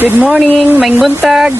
Good morning, Maing Buntag.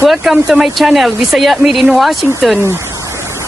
Welcome to my channel, Visaya Made in Washington.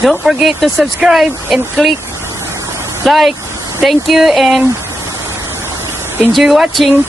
Don't forget to subscribe and click like. Thank you and enjoy watching.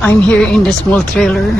I'm here in the small trailer.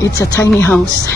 It's a tiny house.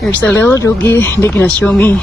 There's a little doggy. They're gonna show me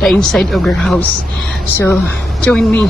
the inside of their house. So join me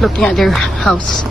looking at their house.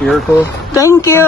Miracle. Thank you.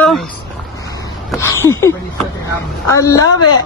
I love it.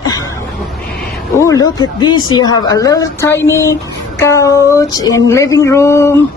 Oh, look at this. You have a little tiny couch in living room.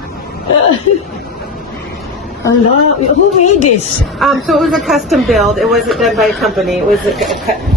I love it. Who made this? So it was a custom build. It wasn't done by a company. It was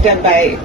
done by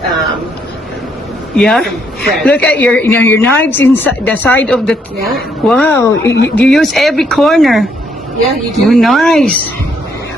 Yeah. friends. Look at your knives inside the side of the. Yeah. Wow. You use every corner. Yeah, you Oh, do. nice.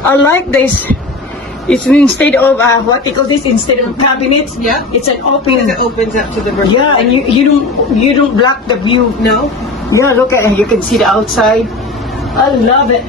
I like this. It's instead of what they call this, instead of cabinets. Yeah. It's an open. It opens up to the veranda. Yeah, and you don't block the view. No. Yeah, look at it. You can see the outside. I love it.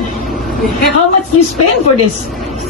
How much you spend for this?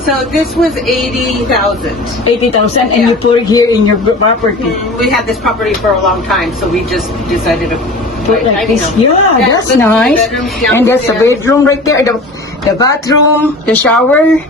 So this was 80,000. 80,000, and Yeah. you put it here in your property. We had this property for a long time, so we just decided to Put like this. Yeah, that's the nice. bedrooms And that's a downstairs. bedroom right there. The bathroom, the shower,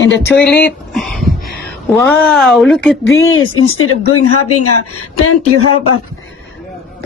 and the toilet. Wow, look at this. Instead of having a tent, you have a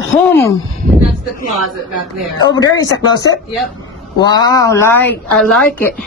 home. That's the closet back there. Over there is a closet. Yep. Wow, I like it.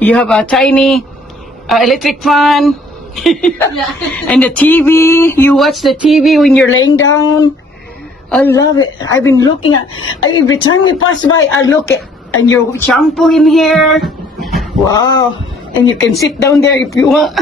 You have a tiny electric fan. Yeah. And the TV. You watch the TV when you're laying down. I love it. I've been looking at every time we pass by. I look at and your shampoo in here. Wow. And you can sit down there if you want.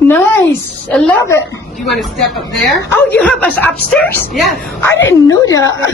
Nice. I love it. Do you want to step up there? Oh, you have us upstairs? Yeah. I didn't know that.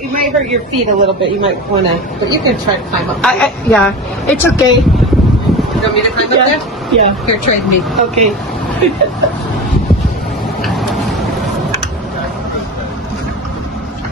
You might hurt your feet a little bit. You might want to, but you can try to climb up. Yeah, it's okay. You want me to climb up Yeah. there? Yeah. Here, trade me. Okay.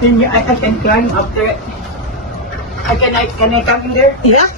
Then I can climb up there. Can I come in there? Yeah.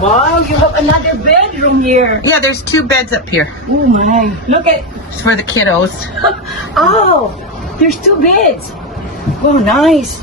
Wow, you have another bedroom here. Yeah, there's 2 beds up here. Oh my. Look at, It's for the kiddos. oh, there's 2 beds. Oh, nice.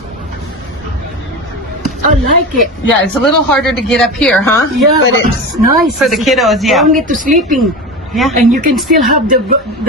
I like it. Yeah, it's a little harder to get up here, huh? Yeah, But it's nice. for the kiddos, yeah. Long to sleeping. Yeah. And you can still have the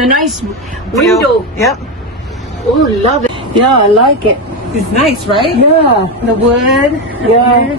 nice window. Yep. Oh, love it. Yeah, I like it. It's nice, right? Yeah. The wood. Yeah.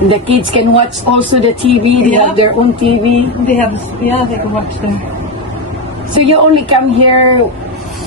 The kids can watch also the TV. They Yeah. have their own TV. They have, yeah, they can watch them. So you only come here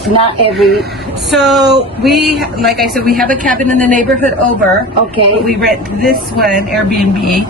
not every. So we, like I said, we have a cabin in the neighborhood over. Okay. But we rent this one, Airbnb.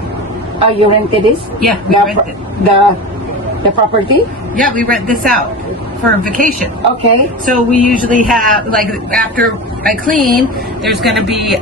Oh, you rented this? Yeah, we The, rent it. the property? Yeah, we rent this out for vacation. Okay. So we usually have, like, after I clean, there's going to be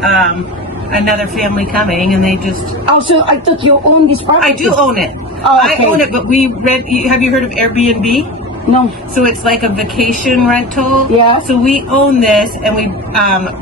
another family coming, and they just. Oh, so I thought you own this property. I do own it. Oh, okay. I own it, but we rent. Have you heard of Airbnb? No. So it's like a vacation rental. Yeah. So we own this, and we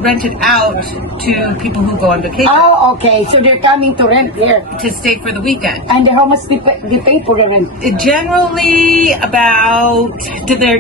rent it out to people who go on vacation Oh, okay. So they're coming to rent here. to stay for the weekend. And how much they pay for the rent? Generally,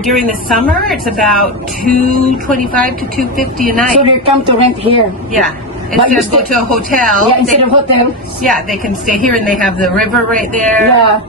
during the summer, it's about $225 to $250 a night. So they come to rent here. Yeah. But you Instead of go stay- to a hotel. Yeah, instead they, of hotel. yeah, they can stay here, and they have the river right there. Yeah.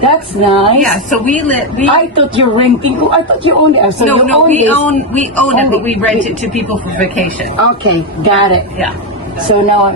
That's nice. Yeah. So we I thought you're renting. Oh, I thought you owned it. So you no, own we this. own it, Own but it. we rent it to people for vacation. Okay, got it. Yeah. So now,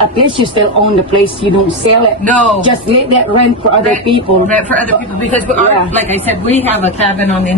at least you still own the place. You don't sell it. No. Just let that rent for other people. Rent for other people because Yeah. like I said, we have a cabin on the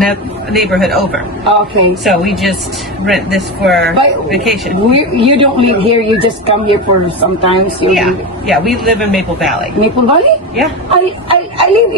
neighborhood over, Okay. so we just rent this for But vacation. you don't live here. You just come here for sometimes. You live- Yeah, we live in Maple Valley. Maple Valley. Yeah. I live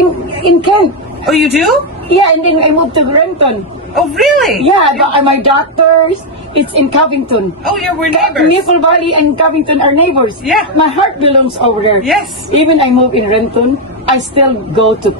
in Kent. Oh, you do? Yeah, and then I moved to Renton. Oh, really? Yeah, but my doctors, it's in Covington. Oh, yeah, we're neighbors. Maple Valley and Covington are neighbors. Yeah. My heart belongs over there. Yes. Even I move in Renton, I still go to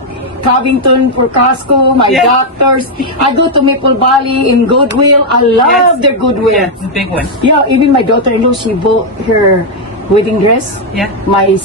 Covington for Costco, my Yeah. doctors. I go to Maple Valley in Goodwill. I love Yes. their Goodwill. Yeah, it's a big one. Yeah, even my daughter-in-law, she bought her wedding dress. Yeah. My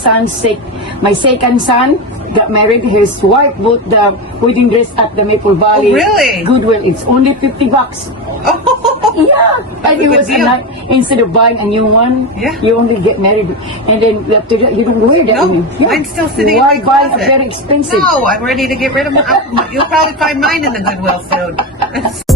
second son got married. His wife bought the wedding dress at the Maple Valley. really? Goodwill. It's only $50. Oh, Yeah, and it good was deal. instead of buying a new one, Yeah. you only get married, and then after that you don't wear that no, anymore. Yeah. mine's still sitting Why in my buy a closet. very expensive? No, I'm ready to get rid of mine. You'll probably find mine in the Goodwill soon.